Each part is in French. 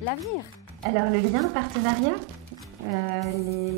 L'avenir. Alors le lien, le partenariat,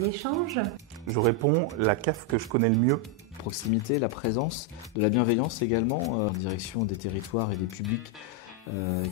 l'échange. Je réponds la CAF que je connais le mieux. Proximité, la présence, de la bienveillance également, en direction des territoires et des publics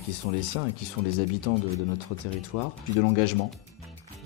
qui sont les siens et qui sont les habitants de notre territoire, puis de l'engagement.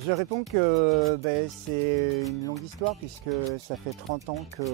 Je réponds que c'est une longue histoire puisque ça fait 30 ans que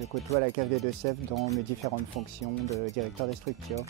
je côtoie la cave des Deux-Sèvres dans mes différentes fonctions de directeur des structures.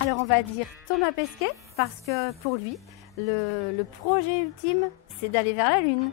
Alors on va dire Thomas Pesquet parce que pour lui, le projet ultime, c'est d'aller vers la Lune.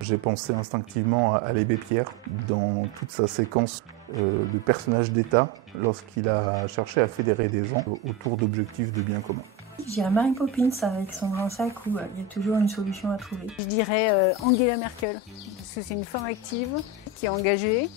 J'ai pensé instinctivement à l'abbé Pierre dans toute sa séquence de personnages d'État lorsqu'il a cherché à fédérer des gens autour d'objectifs de bien commun. Je dirais Mary Poppins avec son grand sac où il y a toujours une solution à trouver. Je dirais Angela Merkel, parce que c'est une femme active, qui est engagée,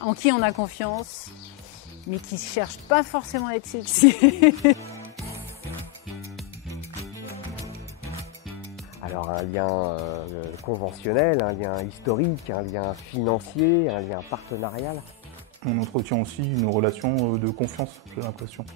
en qui on a confiance, mais qui ne cherche pas forcément à être sexy. Alors un lien conventionnel, un lien historique, un lien financier, un lien partenarial. On entretient aussi une relation de confiance, j'ai l'impression.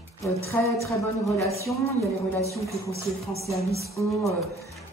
Très très bonne relation. Il y a les relations que les conseillers France Service ont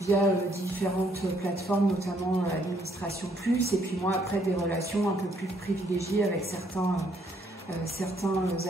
via différentes plateformes, notamment Administration Plus, et puis moi après des relations un peu plus privilégiées avec certains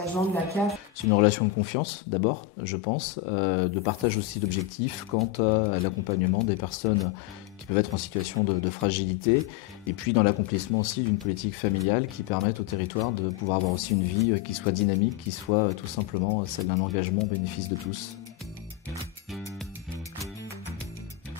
agents de la CAF. C'est une relation de confiance d'abord, je pense, de partage aussi d'objectifs quant à l'accompagnement des personnes qui peuvent être en situation de fragilité, et puis dans l'accomplissement aussi d'une politique familiale qui permette au territoire de pouvoir avoir aussi une vie qui soit dynamique, qui soit tout simplement celle d'un engagement au bénéfice de tous.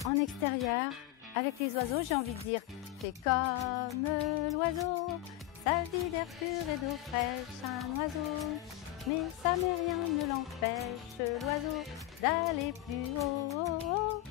En extérieur, avec les oiseaux, j'ai envie de dire fais comme l'oiseau, sa vie d'air pur et d'eau fraîche, un oiseau. Mais ça mais rien ne l'empêche, l'oiseau, d'aller plus haut.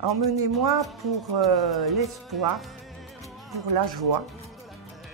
Emmenez-moi pour l'espoir, pour la joie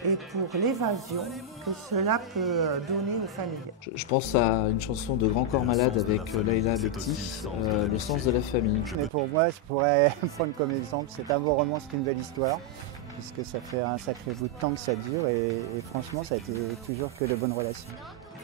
et pour l'évasion que cela peut donner aux familles. Je pense à une chanson de Grand Corps Malade avec Laila Bekti, Le sens de la famille. Mais pour moi, je pourrais prendre comme exemple, c'est un beau roman, c'est une belle histoire, puisque ça fait un sacré bout de temps que ça dure et franchement, ça a été toujours que de bonnes relations.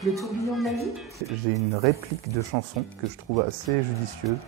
Le tourbillon de la vie. J'ai une réplique de chanson que je trouve assez judicieuse.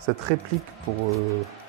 Cette réplique, pour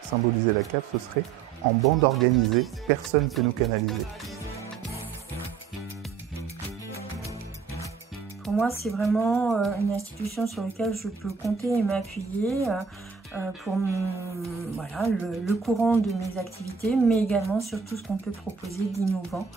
symboliser la CAF, ce serait « En bande organisée, personne ne peut nous canaliser ». Pour moi, c'est vraiment une institution sur laquelle je peux compter et m'appuyer pour le courant de mes activités, mais également sur tout ce qu'on peut proposer d'innovant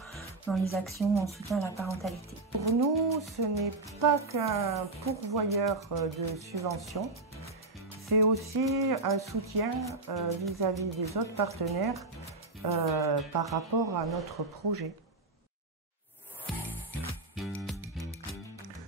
dans les actions en soutien à la parentalité. Pour nous, ce n'est pas qu'un pourvoyeur de subventions, c'est aussi un soutien vis-à-vis des autres partenaires par rapport à notre projet.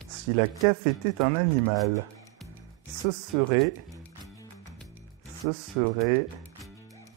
Si la CAF était un animal, ce serait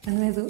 Un oiseau.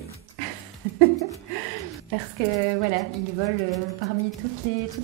Parce que voilà, il vole parmi tout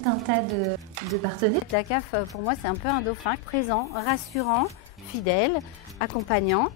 un tas de partenaires. La CAF, pour moi, c'est un peu un dauphin, présent, rassurant, fidèle, accompagnant.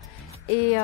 Et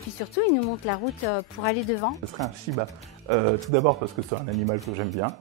puis surtout, il nous montre la route pour aller devant. Ce serait un Shiba. Tout d'abord parce que c'est un animal que j'aime bien.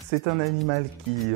C'est un animal qui,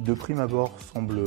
de prime abord, semble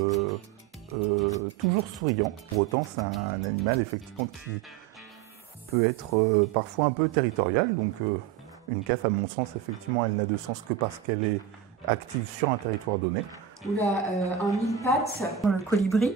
toujours souriant. Pour autant, c'est un animal effectivement qui peut être parfois un peu territorial. Donc une CAF, à mon sens, effectivement, elle n'a de sens que parce qu'elle est active sur un territoire donné. Oula, un mille pattes. Le colibri,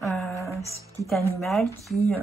ce petit animal qui,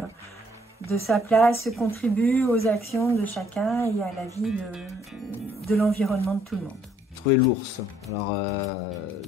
de sa place, contribue aux actions de chacun et à la vie de l'environnement de tout le monde. Trouver l'ours. Alors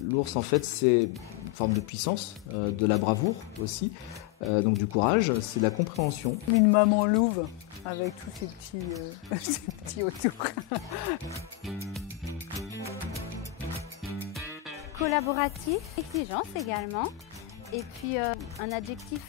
l'ours, en fait, c'est une forme de puissance, de la bravoure aussi, donc du courage, c'est de la compréhension. Une maman louve avec tous ces petits autour. Collaboratif, exigence également. Et puis un adjectif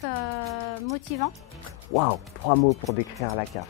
motivant. Waouh, 3 mots pour décrire la CAF.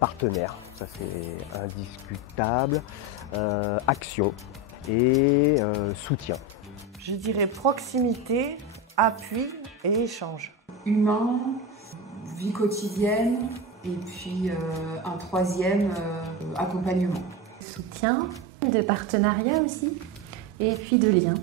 Partenaire, ça c'est indiscutable. Action et soutien. Je dirais proximité, appui et échange. Humain, vie quotidienne, et puis un troisième, accompagnement. Soutien, de partenariat aussi, et puis de liens.